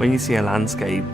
When you see a landscape,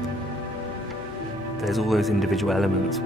there's all those individual elements.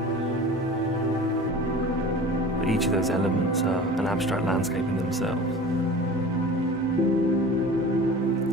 But each of those elements are an abstract landscape in themselves.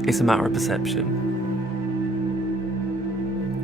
It's a matter of perception.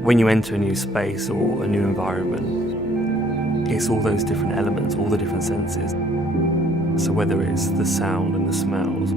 When you enter a new space or a new environment, it's all those different elements, all the different senses. So whether it's the sound and the smells,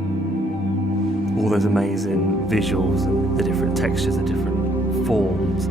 all those amazing visuals and the different textures, the different forms,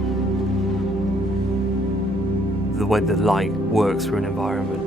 the way the light works through an environment,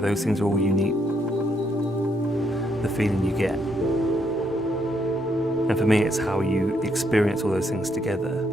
those things are all unique. The feeling you get. And for me, it's how you experience all those things together.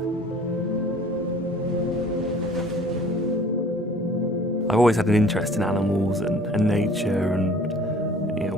I've always had an interest in animals and nature and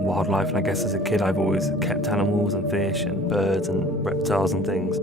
wildlife, and I guess as a kid I've always kept animals and fish and birds and reptiles and things.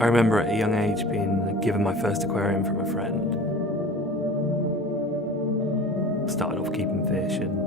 I remember at a young age being given my first aquarium from a friend. Started off keeping fish, and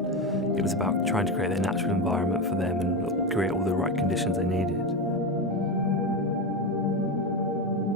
it was about trying to create their natural environment for them and create all the right conditions they needed.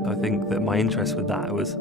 I think that my interest with that was,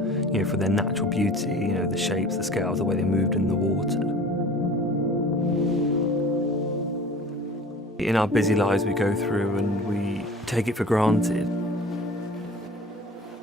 for their natural beauty, the shapes, the scales, the way they moved in the water. In our busy lives we go through and we take it for granted.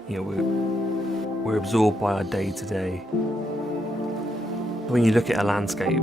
We're absorbed by our day-to-day. When you look at a landscape,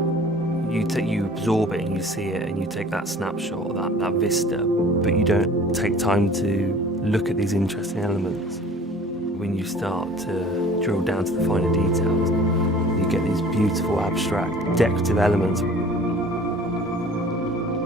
you absorb it and you see it and you take that snapshot, that vista, but you don't take time to look at these interesting elements. When you start to drill down to the finer details, you get these beautiful, abstract, decorative elements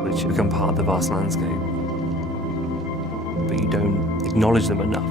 which become part of the vast landscape, but you don't acknowledge them enough.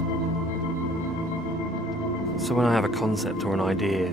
So when I have a concept or an idea,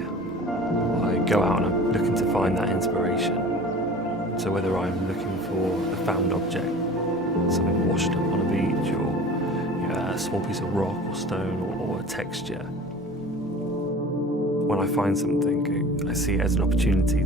I go out and I'm looking to find that inspiration. So whether I'm looking for a found object, something washed up on a beach, or a small piece of rock or stone or a texture, when I find something, I see it as an opportunity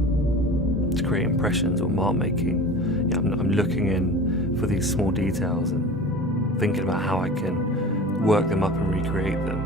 to create impressions or mark making. I'm looking in for these small details and thinking about how I can work them up and recreate them.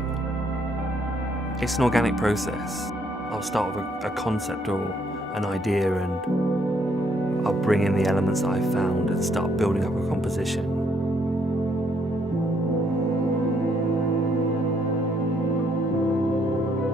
It's an organic process. I'll start with a concept or an idea, and I'll bring in the elements that I've found and start building up a composition.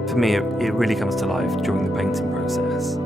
For me, it really comes to life during the painting process,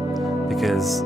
because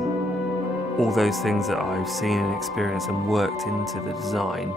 all those things that I've seen and experienced and worked into the design,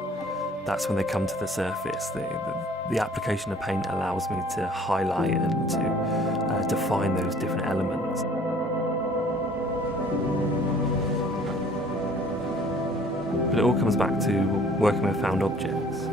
that's when they come to the surface. The application of paint allows me to highlight and to define those different elements. But it all comes back to working with found objects.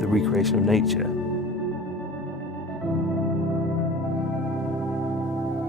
The recreation of nature.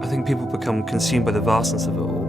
I think people become consumed by the vastness of it all,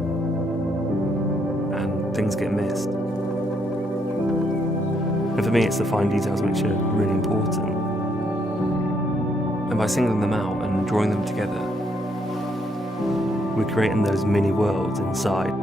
and things get missed. And for me, it's the fine details which are really important. And by singling them out and drawing them together, we're creating those mini worlds inside.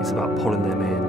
It's about pulling them in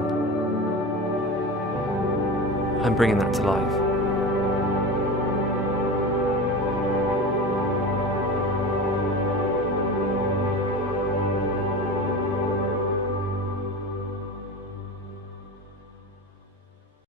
and bringing that to life.